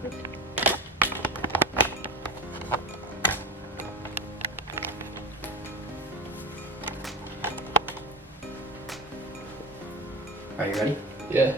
Are you ready? Yeah.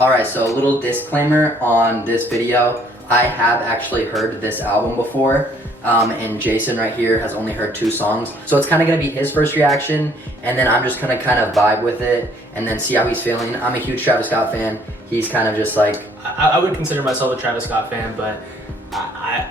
Alright, so a little disclaimer on this video. I have actually heard this album before, and Jason right here has only heard 2 songs. So it's kind of going to be his first reaction, and then I'm just going to kind of vibe with it and then see how he's feeling. I'm a huge Travis Scott fan. He's kind of just like... I would consider myself a Travis Scott fan, but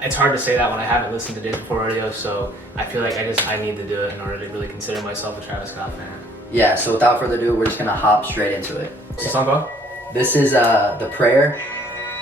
it's hard to say that when I haven't listened to Days Before Rodeo, so I feel like I need to do it in order to really consider myself a Travis Scott fan. Yeah, so without further ado, we're just going to hop straight into it. What's the song called? This is The Prayer,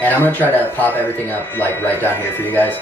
and I'm going to try to pop everything up like right down here for you guys.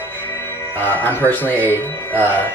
I'm personally a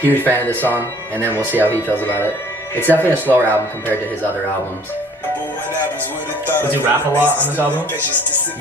huge fan of this song, and then we'll see how he feels about it. It's definitely a slower album compared to his other albums. Does he rap a lot on this album?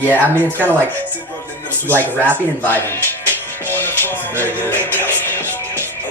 Yeah, I mean, it's kind of like rapping and vibing. It's very good.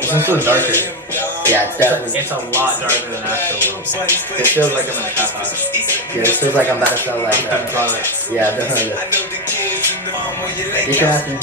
This one's feeling darker. Yeah, it's definitely... It's a lot darker than Astro World. It feels like I'm in a trap house. Yeah, this feels like I'm about to sell like... products. Yeah, definitely. Get your ass in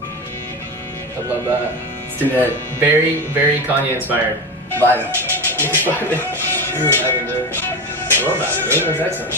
here. I love that. It's too good. Very, very Kanye inspired. Vibing. I love that, dude. That's excellent.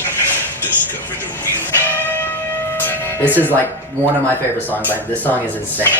This is like one of my favorite songs. Like, this song is insane.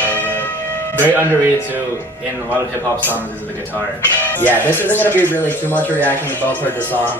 Very underrated too in a lot of hip hop songs is the guitar. Yeah, this isn't gonna be really too much of a reaction. We both heard the song.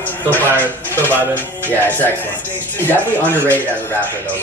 Still fire, still vibing. Yeah, it's excellent. He's definitely underrated as a rapper though.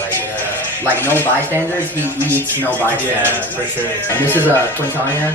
Like No Bystanders, he eats No Bystanders. Yeah, for sure. And this is Quintana.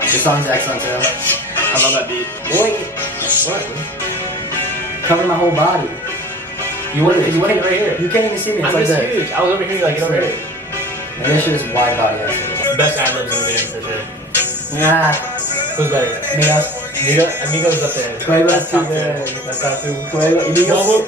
This song's excellent too. I love that beat. Boy, What? cover my whole body. You want it right here. You can't even see me. It's I'm like just this. huge. I was over here like get over here. And this shit is wide body. Best ad-libs in the game for sure. Nah. Who's better? Migos. Amigos up there. Quavo's too good. That's top 2. Migos.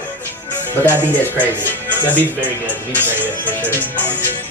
But that beat is crazy. That beat's very good. The beat's very good for sure.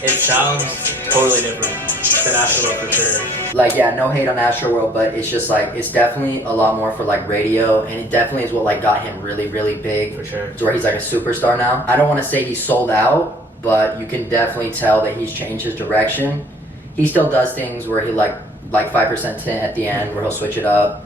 It sounds totally different than Astro World for sure. Like, yeah, no hate on Astro World, but it's just like, it's definitely a lot more for like radio, and it definitely is what like got him really, really big. For sure. To where he's like a superstar now. I don't want to say he's sold out, but you can definitely tell that he's changed his direction. He still does things where he like 5% tint at the end, where he'll switch it up.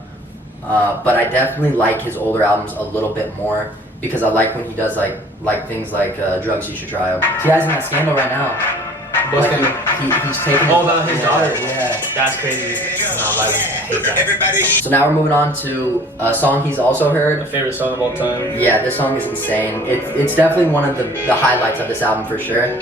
But I definitely like his older albums a little bit more, because I like when he does like things like Drugs You Should Try. He has him in a scandal right now. What's Like, gonna... he's taking... Oh, about his daughter. Yeah. That's crazy. No, I hate that. So now we're moving on to a song he's also My heard. favorite song of all time. Yeah, this song is insane. It's definitely one of the highlights of this album for sure.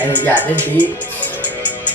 And yeah, this beat,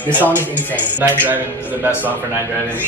this song is insane. Night Driving is the best song for night driving.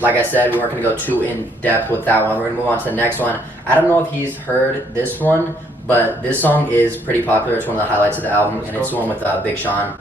Like I said, we weren't gonna go too in depth with that one. We're gonna move on to the next one. I don't know if he's heard this one, but this song is pretty popular. It's one of the highlights of the album, and it's the one with Big Sean.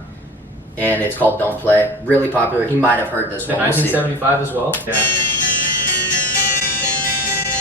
And it's called Don't Play. Really popular. He might have heard this The one. We'll see. 1975 as well? Yeah.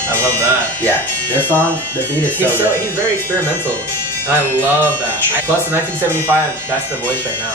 I love that. Yeah, this song, the beat is so good. He's very experimental. And I love that. Plus the 1975, that's the voice right now.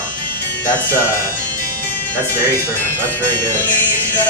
That's very experimental. That's very good.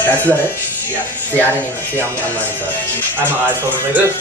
That's about it? Yeah. See, I didn't even, see, I'm learning stuff. I have my eyes closed like this.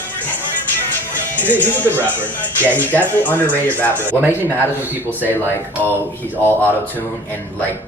He's a good rapper. Yeah, he's definitely underrated rapper. What makes me mad is when people say like, oh, he's all auto-tune, and like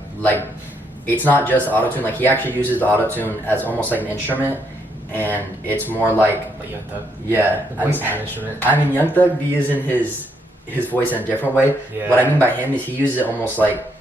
it's not just auto-tune. Like, he actually uses the auto-tune as almost like an instrument, and it's more like... But Young Thug. Yeah. The voice is an instrument. I mean, Young Thug be using his voice in a different way. Yeah. What I mean by him is he uses it almost like,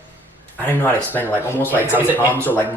I don't even know how to explain it, like almost like how he hums or like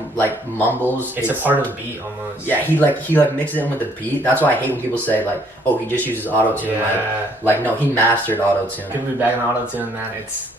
mumbles. It's a part of the beat almost. Yeah, he mixes it in with the beat. That's why I hate when people say like, oh, he just uses auto-tune. Yeah. Like no, he mastered auto-tune. People be bagging on auto-tune, man. It's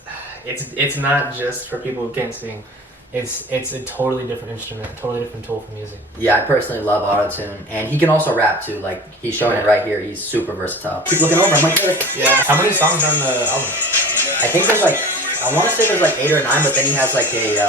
not just for people who can't sing. It's a totally different instrument, totally different tool for music. Yeah, I personally love auto-tune, and he can also rap too. Like, he's showing it right here. He's super versatile. Keep looking over. I'm like, yeah. How many songs are on the album? I think there's like, I want to say there's like 8 or 9, but then he has like a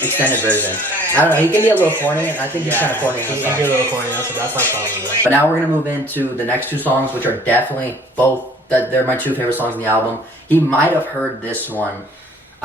extended version. I don't know. He can be a little corny. I think he's kind of corny. He can be a little corny. That's my problem. But now we're gonna move into the next 2 songs, which are definitely both. They're my 2 favorite songs in the album. He might have heard this one.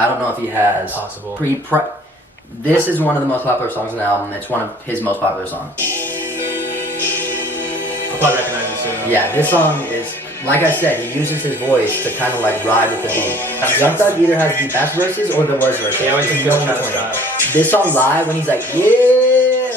I don't know if he has. Possible. This is one of the most popular songs on the album. It's one of his most popular songs. I'll probably recognize it soon. Yeah, this song is, like I said, he uses his voice to kind of like ride with the beat. Young Thug either has the best verses or the worst verses. Yeah, I went to go Travis Scott. This song live when he's like, yeah,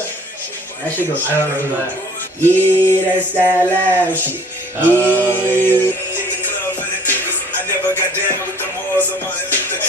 that shit goes. I don't remember that. Yeah, that's that loud shit. Yeah.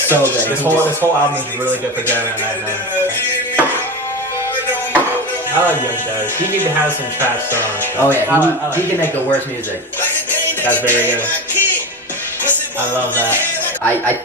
So good. This whole album is really good for jamming at night, man. I like Young Thug. He can have some trash songs. Oh yeah, he can make the worst music. That's very good. I love that.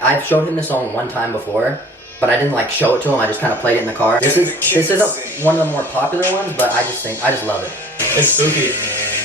I've showed him this song one time before, but I didn't like show it to him. I just kind of played it in the car. This isn't one of the more popular ones, but I just love it. It's spooky.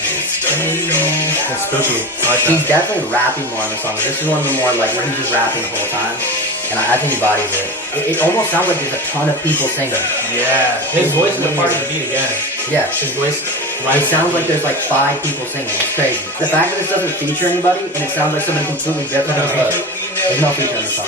It's spooky. I like that. He's definitely rapping more on the song. This is one of the more like where he's just rapping the whole time, and I think he bodies it. It almost sounds like there's a ton of people singing. Yeah, his voice is a part of the beat again. Yeah, His voice. it sounds like there's like 5 people singing. It's crazy. The fact that this doesn't feature anybody and it sounds like somebody completely different. There's no feature in the song.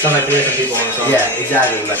Sound like 3 different people on the song. Yeah, exactly. Like,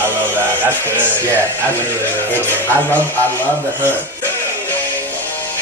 I love that. That's good. yeah, That's really good. I love the hook.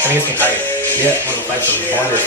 I think it's can fight. Yeah, One of the fights of the Wonder.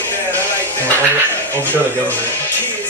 overthrow the government.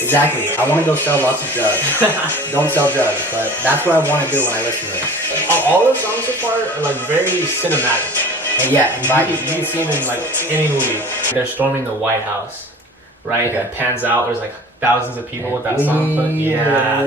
Exactly. I want to go sell lots of drugs. Don't sell drugs, but that's what I want to do when I listen to it. All the songs so far are like very cinematic. And yeah, You can see them in like any movie. They're storming the White House, right? Okay. It pans out. There's like thousands of people with that song. But yeah.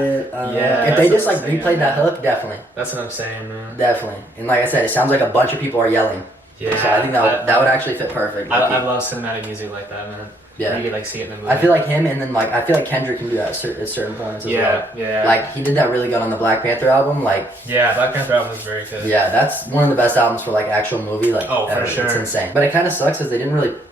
If they just like replayed that hook, definitely. That's what I'm saying, man. Definitely. And like I said, it sounds like a bunch of people are yelling. Yeah. So I think that would actually fit perfect. I love cinematic music like that, man. Yeah. You can like see it in the movie. I feel like him, and then like I feel like Kendrick can do that at certain points as well. Yeah. Like he did that really good on the Black Panther album. Like Yeah, Black Panther album is very good. yeah, that's one of the best albums for like actual movie. Like Oh, for ever. sure. It's insane. But it kind of sucks because they didn't really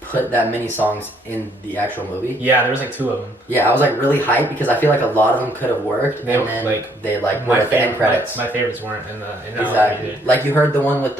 put that many songs in the actual movie. Yeah, there was like 2 of them. Yeah, I was like really hyped because I feel like a lot of them could have worked, They and were, then like, they like were at the end credits. My favorites weren't in the album Exactly. either. Like you heard the one with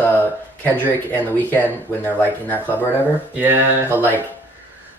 Kendrick and The Weeknd when they're like in that club or whatever, Yeah. but like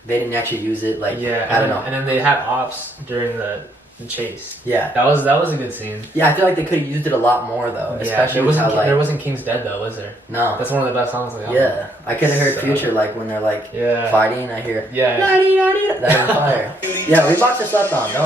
they didn't actually use it. Like Yeah. I don't know. And then they had ops during the chase. Yeah. That was a good scene. Yeah, I feel like they could have used it a lot more though, especially with how like there wasn't King's Dead though, was there? no. That's one of the best songs on the album. Yeah, I could have heard So- Future like when they're like Yeah. fighting. I hear Yeah. la-dee-da-dee-da. That's on fire. Yeah, Reebok just slept on. No.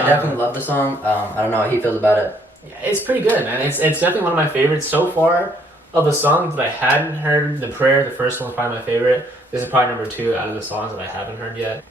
I definitely love the song. I don't know how he feels about it. Yeah, it's pretty good, man. It's definitely one of my favorites so far. Of the songs that I hadn't heard, The Prayer, the first one was probably my favorite. This is probably number 2 out of the songs that I haven't heard yet.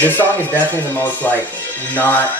This song is definitely the most like not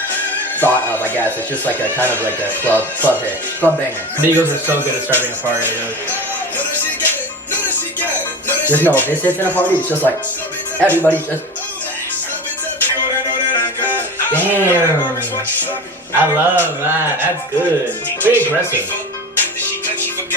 thought of. I guess it's just like a kind of like a club hit, club banger. The Eagles are so good at starting a party. You know? Just know if this hits in a party, it's just like everybody's just. Damn, I love that. That's good. Very aggressive.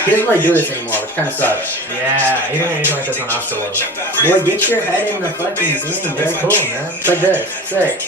He doesn't really do this anymore, which kind of sucks. Yeah, he didn't anything like this on Afterworld. Boy, get your head in the fucking thing. That's Dude. cool, man. It's like this. Sick.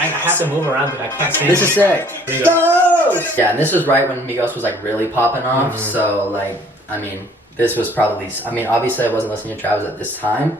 I have to move around, but I can't stand This is sick. There you go. Ghost! Yeah, and this was right when Migos was like really popping off. Mhm. So like, I mean, this was probably. I mean, obviously I wasn't listening to Travis at this time,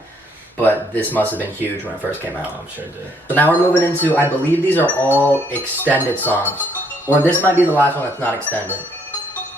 but this must have been huge when it first came out. I'm sure it did. So now we're moving into. I believe these are all extended songs, or this might be the last one that's not extended.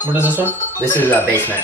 What is this one? This is Basement.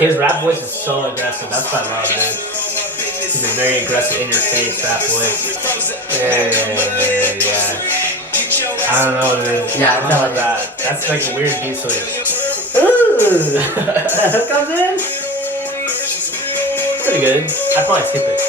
His rap voice is so aggressive. That's what I love, dude. He's a very aggressive, in-your-face rap voice. Yeah. I don't know, dude. Yeah, I love that. That's like a weird beat switch. Ooh, that hook comes in. Pretty good. I'd probably skip it.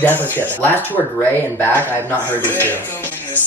Definitely skip it. Last 2 are Gray and Back. I have not heard these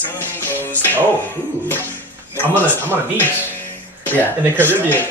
2. Oh, Ooh. I'm on a beach Yeah. in the Caribbean.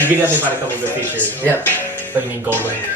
You can definitely find a couple good features. Yep. But you need Gold Link.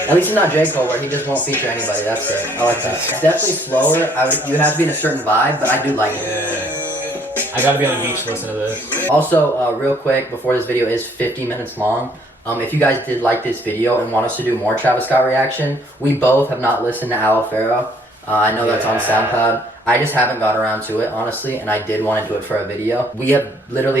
At least it's not J. Cole where he just won't feature anybody. That's sick. I like that. It's definitely slower. You'd have to be in a certain vibe, but I do like it. Yeah. I gotta be on the beach to listen to this. Also, real quick, before this video is 50 minutes long, if you guys did like this video and want us to do more Travis Scott reaction, we both have not listened to Alfaro. I know that's on SoundCloud. I just haven't got around to it, honestly, and I did want to do it for a video. We have literally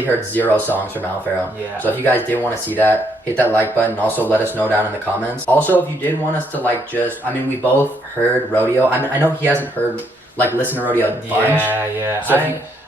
heard 0 songs from Alfaro. Yeah. So if you guys did want to see that, hit that like button. Also, let us know down in the comments. Also, if you did want us to like we both heard Rodeo. I know he hasn't heard listen to Rodeo a bunch. Yeah. So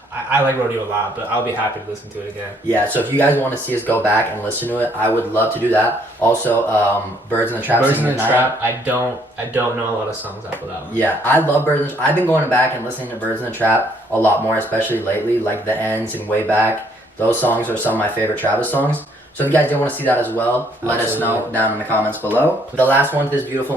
I like Rodeo a lot, but I'll be happy to listen to it again. Yeah, so if you guys want to see us go back and listen to it, I would love to do that. Also, Birds in the Trap. Birds in the Trap. I don't know a lot of songs off of that one. Yeah, I love Birds. I've been going back and listening to Birds in the Trap a lot more, especially lately. Like The Ends and Way Back. Those songs are some of my favorite Travis songs. So if you guys do want to see that as well, let us know down in the comments below. The last one, this beautiful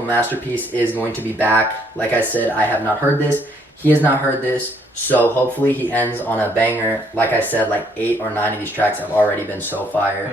masterpiece, is going to be back. Like I said, I have not heard this. He has not heard this. So hopefully he ends on a banger. Like I said, 8 or 9 of these tracks have already been so fire.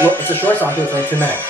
Well, it's a short song too, it's only 2 minutes.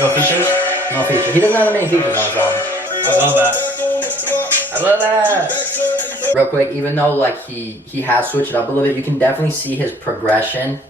No features? No feature. He doesn't have many features on his album. I love that. Real quick, even though he has switched it up a little bit, you can definitely see his progression.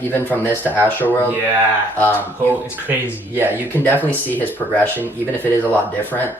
Even from this to Astroworld. Yeah. It's crazy. Yeah, you can definitely see his progression, even if it is a lot different.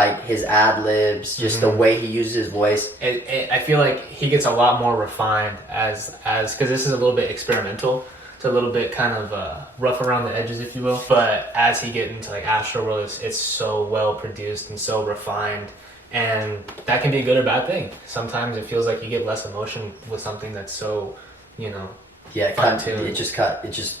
His ad libs, just the way he uses his voice. I feel like he gets a lot more refined as because this is a little bit experimental. It's a little bit kind of rough around the edges, if you will. But as he get into Astroworld, it's so well produced and so refined. And that can be a good or bad thing. Sometimes it feels like you get less emotion with something that's so, Yeah, it just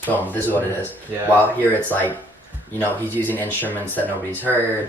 boom, this is what it is. Yeah. While here it's he's using instruments that nobody's heard.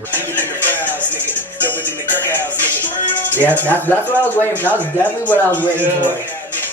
Yeah, that's what I was waiting for. That was definitely what I was waiting for.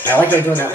I like how you're doing that,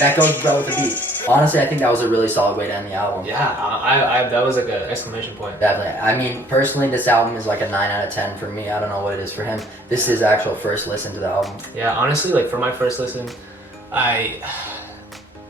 that goes well with the beat. Honestly, I think that was a really solid way to end the album. Yeah, I that was an exclamation point. Definitely. I mean, personally, this album is a 9 out of 10 for me. I don't know what it is for him. This is actual first listen to the album. Yeah, honestly, for my first listen,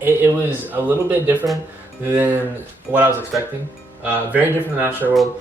it was a little bit different than what I was expecting. Very different than Astroworld.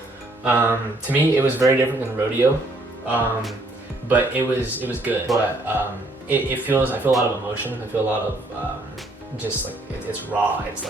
To me, it was very different than Rodeo. But it was good. But I feel a lot of emotion. I feel a lot of it's raw. It's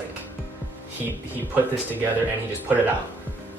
he put this together and he just put it out.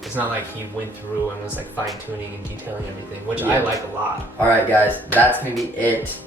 It's not like he went through and was fine tuning and detailing everything, which I like a lot. All right, guys, that's gonna be it.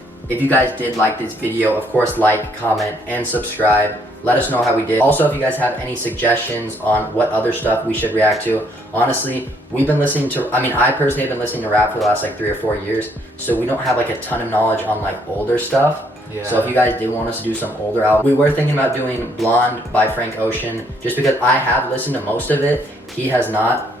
If you guys did like this video, of course, comment, and subscribe. Let us know how we did. Also, if you guys have any suggestions on what other stuff we should react to, honestly, we've been listening to, I personally have been listening to rap for the last 3 or 4 years, so we don't have a ton of knowledge on older stuff. Yeah. So if you guys did want us to do some older albums, we were thinking about doing Blonde by Frank Ocean, just because I have listened to most of it, he has not,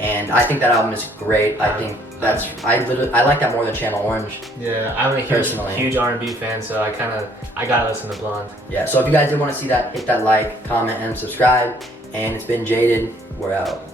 and I think that album is great. I think I like that more than Channel Orange. Yeah, I'm a huge R&B fan, so I gotta listen to Blonde. Yeah, so if you guys did want to see that, hit that like, comment, and subscribe. And it's been Jaded. We're out.